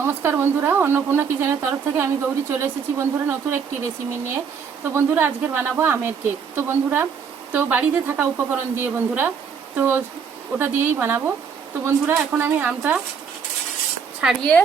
নমস্কার বন্ধুরা, অন্নপূর্ণা কিচেনের তরফ থেকে আমি গৌরী চলে এসেছি বন্ধুরা নতুন একটি রেসিপি নিয়ে। তো বন্ধুরা আজকের বানাবো আমের কেক। তো বন্ধুরা বাড়িতে থাকা উপকরণ দিয়ে বন্ধুরা তো ওটা দিয়েই বানাবো। তো বন্ধুরা এখন আমি আমটা ছাড়িয়ে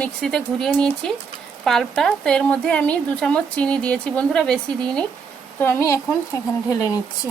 মিক্সিতে ঘুরিয়ে নিয়েছি পাল্পটা। তো এর মধ্যে আমি 2 চামচ চিনি দিয়েছি বন্ধুরা, বেশি দিইনি। তো আমি এখন এখানে ঢেলে নিচ্ছি।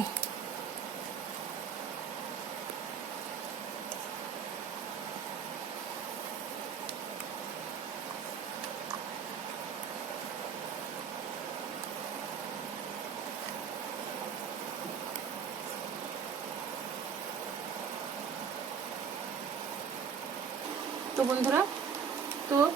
তো বন্ধুরা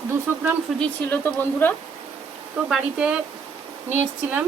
200 গ্রাম সুজি ছিল তো বন্ধুরা, বাড়িতে নিয়ে এসেছিলাম।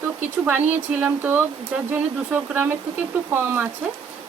তো কিছু বানিয়েছিলাম, তো যার জন্য 200 গ্রামের থেকে একটু কম আছে।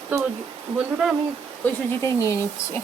তো বন্ধুরা আমি ওই সুজিটাই নিয়ে নিচ্ছি।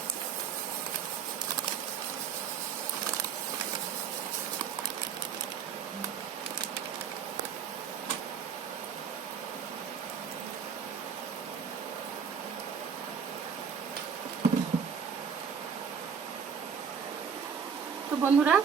তো বন্ধুরা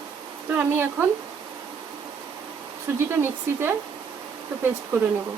আমি এখন সুজিটা মিক্সিতে পেস্ট করে নেব।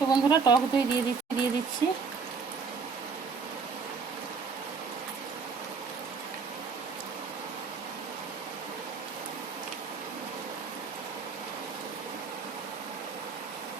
তো বন্ধুরা টক দই দিয়ে দিচ্ছি।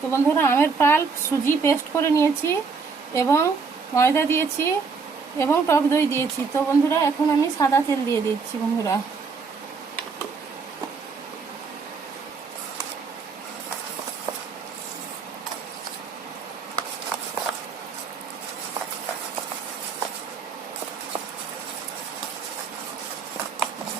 তো বন্ধুরা আমের পাল্প, সুজি পেস্ট করে নিয়েছি এবং ময়দা দিয়েছি এবং টক দই দিয়েছি। তো বন্ধুরা এখন আমি সাদা তেল দিয়ে দিচ্ছি বন্ধুরা।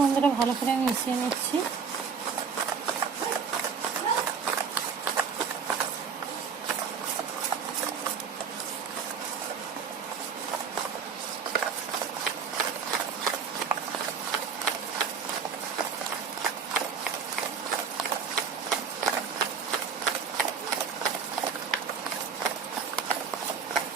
বন্ধুরা ভালো করে মিশিয়ে নিচ্ছি।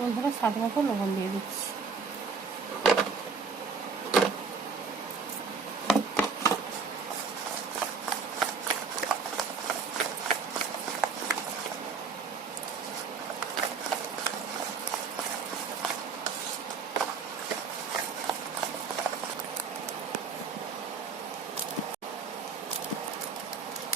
বন্ধুরা স্বাদ মতো লবণ দিয়ে দিচ্ছি।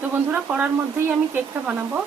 তো বন্ধুরা কড়ার মধ্যেই আমি কেকটা বানাবো।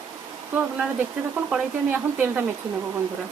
তো আপনারা দেখতে থাকুন। কড়াইতে আমি এখন তেলটা মেখে নেব বন্ধুরা।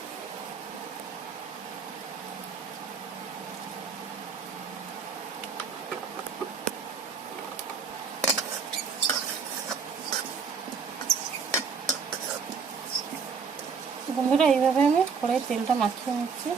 তো বন্ধুরা এইভাবে আমি কড়াই তেলটা মাখিয়ে নিচ্ছি।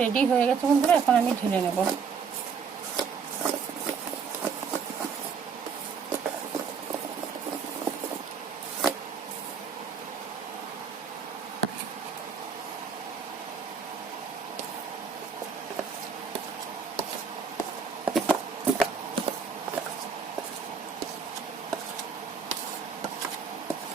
রেডি হয়ে গেছে বন্ধুরা, এখন আমি ঢেলে নেব।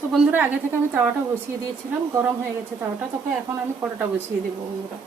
তো বন্ধুরা, আগে থেকে আমি তাওয়াটা বসিয়ে দিয়েছিলাম, গরম হয়ে গেছে তাওয়াটা। তখন এখন আমি কড়াটা বসিয়ে দেবো বন্ধুরা।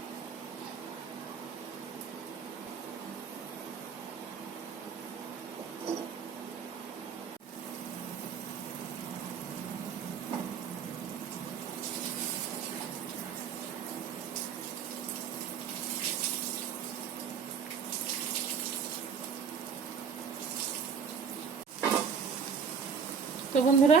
তো বন্ধুরা,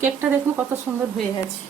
কেকটা দেখুন কত সুন্দর হয়ে গেছে।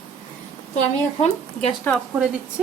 তো আমি এখন গ্যাসটা অফ করে দিচ্ছি।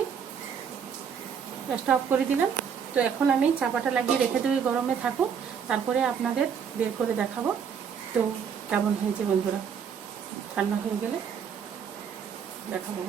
গ্যাসটা অফ করে দিলাম। তো এখন আমি চাপাটা লাগিয়ে রেখে দেবো, গরমে থাকুক, তারপরে আপনাদের বের করে দেখাবো তো কেমন হয়েছে বন্ধুরা। ঠান্ডা হয়ে গেলে দেখাবো।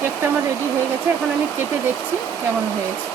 কেকটা আমার রেডি হয়ে গেছে, এখন আমি কেটে দেখছি কেমন হয়েছে।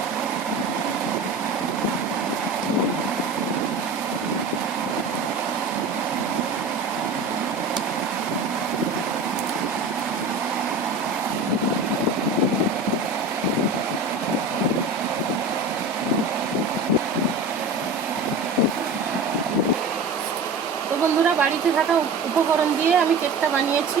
তো বন্ধুরা, বাড়িতে থাকা উপকরণ দিয়ে আমি কেকটা বানিয়েছি।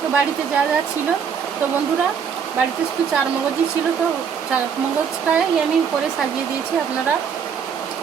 তো বাড়িতে যা যা ছিল, তো বন্ধুরা বাড়িতে শুধু 4 মগজই ছিল, তো 4 মগজটাই আমি উপরে সাজিয়ে দিয়েছি। আপনারা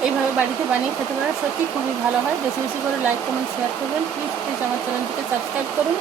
এইভাবে বাড়িতে বানিয়ে খেতে পারেন, সত্যি খুবই ভালো হয়। বেশি বেশি করে লাইক কমেন্ট শেয়ার করবেন। প্লিজ আমার চ্যানেলটিকে সাবস্ক্রাইব করুন,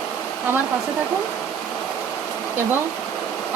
আমার পাশে থাকুন এবং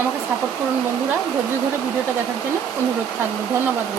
আমাকে সাপোর্ট করুন বন্ধুরা। ধৈর্য ধরে ভিডিওটা দেখার জন্য অনুরোধ থাকবে। ধন্যবাদ।